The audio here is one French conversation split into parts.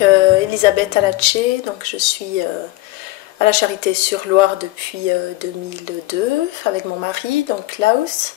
donc Elisabeth Alaché, donc je suis à la Charité-sur-Loire depuis 2002 avec mon mari, donc Klaus.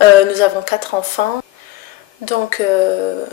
Nous avons 4 enfants. Donc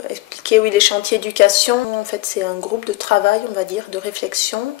expliquer oui les chantiers éducation, en fait c'est un groupe de travail, on va dire, de réflexion.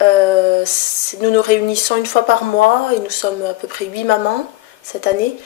Nous nous réunissons une fois par mois et nous sommes à peu près 8 mamans cette année.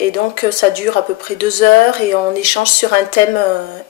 Et donc ça dure à peu près 2 heures et on échange sur un thème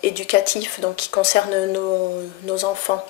éducatif donc, qui concerne nos enfants.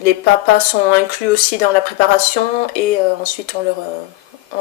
Les papas sont inclus aussi dans la préparation et ensuite on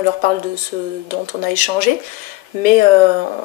leur parle de ce dont on a échangé, mais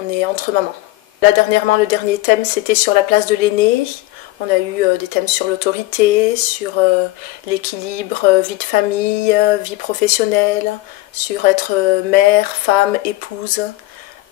on est entre mamans. Là dernièrement, le dernier thème c'était sur la place de l'aîné. On a eu des thèmes sur l'autorité, sur l'équilibre, vie de famille, vie professionnelle, sur être mère, femme, épouse,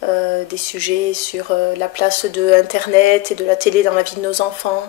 des sujets sur la place de Internet et de la télé dans la vie de nos enfants.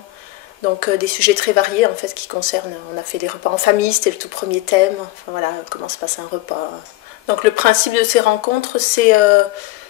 Donc des sujets très variés en fait qui concernent, on a fait des repas en famille, c'était le tout premier thème, enfin voilà, comment se passe un repas. Donc le principe de ces rencontres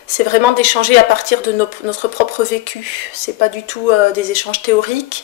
c'est vraiment d'échanger à partir de notre propre vécu. C'est pas du tout des échanges théoriques.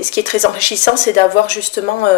Et ce qui est très enrichissant, c'est d'avoir justement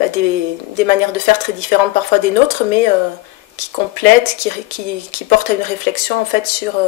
des manières de faire très différentes parfois des nôtres, mais qui complètent, qui portent à une réflexion en fait sur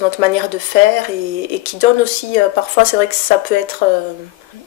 notre manière de faire et qui donnent aussi, parfois c'est vrai que ça peut être...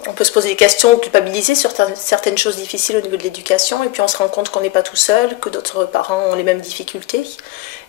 on peut se poser des questions ou culpabiliser sur certaines choses difficiles au niveau de l'éducation et puis on se rend compte qu'on n'est pas tout seul, que d'autres parents ont les mêmes difficultés.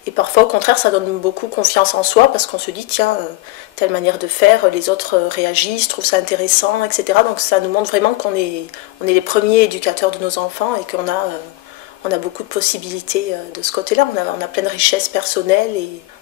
Et parfois, au contraire, ça donne beaucoup confiance en soi parce qu'on se dit, tiens, telle manière de faire, les autres réagissent, trouvent ça intéressant, etc. Donc ça nous montre vraiment qu'on est les premiers éducateurs de nos enfants et qu'on a beaucoup de possibilités de ce côté-là. On a plein de richesses personnelles.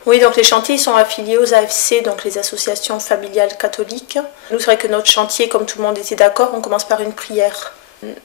Oui, donc les chantiers sont affiliés aux AFC, donc les associations familiales catholiques. Nous, c'est vrai que notre chantier, comme tout le monde était d'accord, on commence par une prière.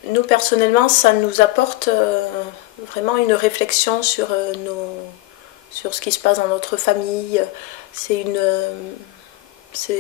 Nous, personnellement, ça nous apporte vraiment une réflexion sur ce qui se passe dans notre famille. C'est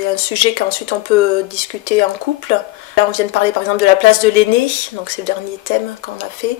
un sujet qu'ensuite on peut discuter en couple. Là, on vient de parler par exemple de la place de l'aîné, donc c'est le dernier thème qu'on a fait.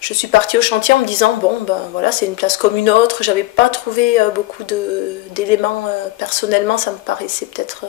Je suis partie au chantier en me disant, bon, ben voilà, c'est une place comme une autre. J'avais pas trouvé beaucoup d'éléments personnellement, ça me paraissait peut-être...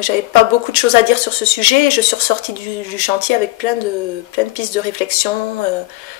j'avais pas beaucoup de choses à dire sur ce sujet et je suis ressortie du chantier avec plein de pistes de réflexion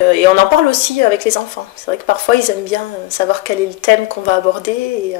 et on en parle aussi avec les enfants. C'est vrai que parfois ils aiment bien savoir quel est le thème qu'on va aborder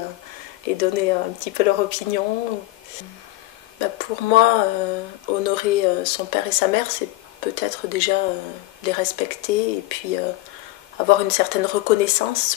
et donner un petit peu leur opinion. Pour moi, honorer son père et sa mère, c'est peut-être déjà les respecter et puis avoir une certaine reconnaissance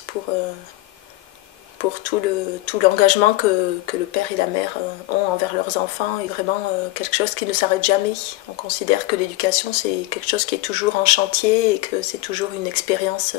pour tout l'engagement que le père et la mère ont envers leurs enfants est vraiment quelque chose qui ne s'arrête jamais. On considère que l'éducation c'est quelque chose qui est toujours en chantier et que c'est toujours une expérience,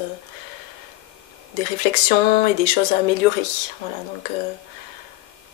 des réflexions et des choses à améliorer. Voilà, donc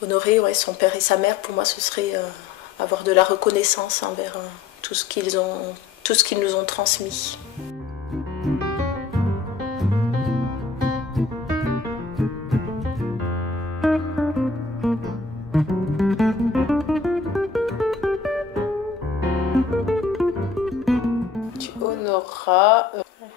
honorer son père et sa mère, pour moi ce serait avoir de la reconnaissance envers tout ce qu'ils nous ont transmis.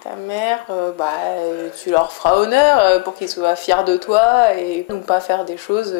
Ta mère, tu leur feras honneur pour qu'ils soient fiers de toi et non pas faire des choses,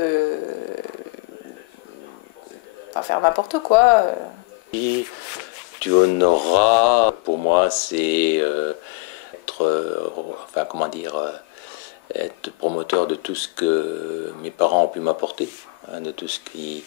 pas faire n'importe quoi. Et tu honoreras, pour moi, c'est être promoteur de tout ce que mes parents ont pu m'apporter, hein, de tout ce qui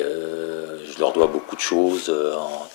je leur dois beaucoup de choses en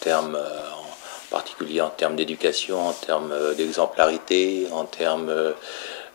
particulier en termes d'éducation, en termes d'exemplarité, en termes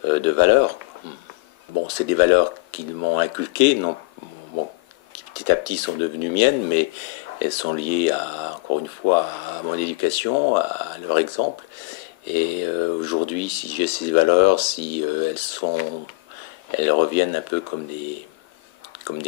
de valeurs. Bon, c'est des valeurs qu'ils m'ont inculquées, qui petit à petit sont devenues miennes, mais elles sont liées encore une fois, à mon éducation, à leur exemple. Et aujourd'hui, si j'ai ces valeurs, si elles reviennent un peu comme des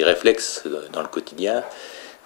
réflexes dans le quotidien,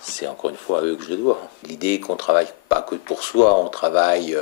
c'est encore une fois à eux que je le dois. L'idée qu'on travaille pas que pour soi, on travaille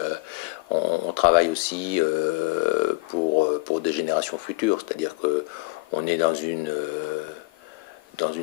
aussi pour des générations futures. C'est-à-dire qu'on est dans une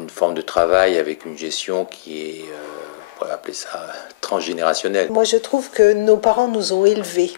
forme de travail avec une gestion qui est, on pourrait appeler ça transgénérationnelle. Moi, je trouve que nos parents nous ont élevés.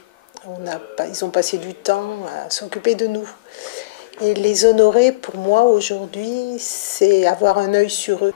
Ils ont passé du temps à s'occuper de nous. Et les honorer, pour moi, aujourd'hui, c'est avoir un œil sur eux.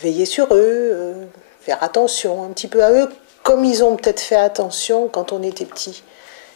veiller sur eux, faire attention un petit peu à eux, comme ils ont peut-être fait attention quand on était petit.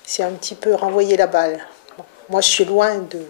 C'est un petit peu renvoyer la balle. Bon, moi, je suis loin de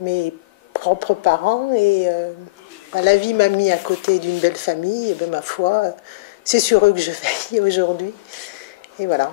mes propres parents et la vie m'a mis à côté d'une belle famille. Et ma foi, c'est sur eux que je veille aujourd'hui. Et voilà.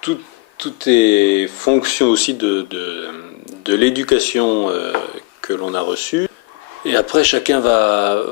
Tout est fonction aussi de l'éducation que l'on a reçue. Et après, chacun va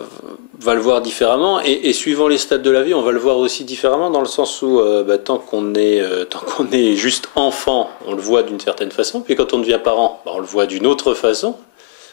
le voir différemment. Et suivant les stades de la vie, on va le voir aussi différemment, dans le sens où tant qu'on est juste enfant, on le voit d'une certaine façon. Puis quand on devient parent, on le voit d'une autre façon.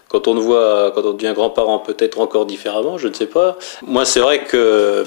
Quand on devient grand-parent, peut-être encore différemment, je ne sais pas. Moi, c'est vrai que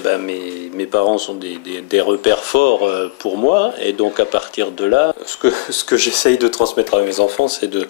mes parents sont des repères forts pour moi. Et donc, à partir de là, ce que j'essaye de transmettre à mes enfants, c'est de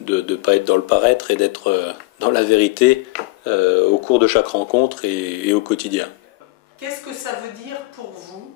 ne pas être dans le paraître et d'être dans la vérité au cours de chaque rencontre et au quotidien. Qu'est-ce que ça veut dire pour vous?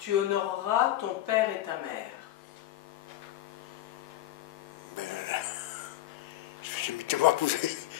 Tu honoreras ton père et ta mère.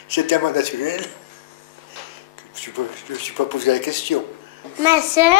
C'est tellement naturel que je ne me suis pas posé la question. Ma soeur,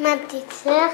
ma petite soeur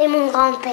et mon grand-père.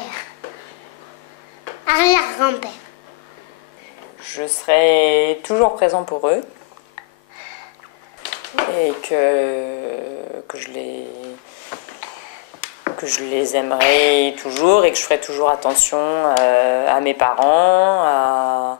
Arrière-grand-père. Je serai toujours présent pour eux et que je les aimerai toujours et que je ferai toujours attention à mes parents,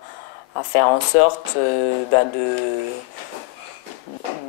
à faire en sorte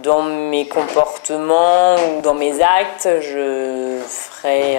dans mes comportements ou dans mes actes, je ferai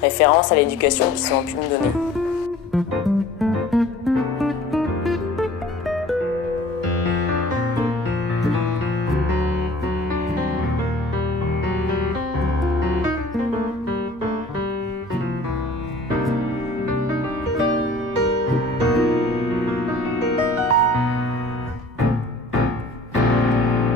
référence à l'éducation qu'ils ont pu me donner.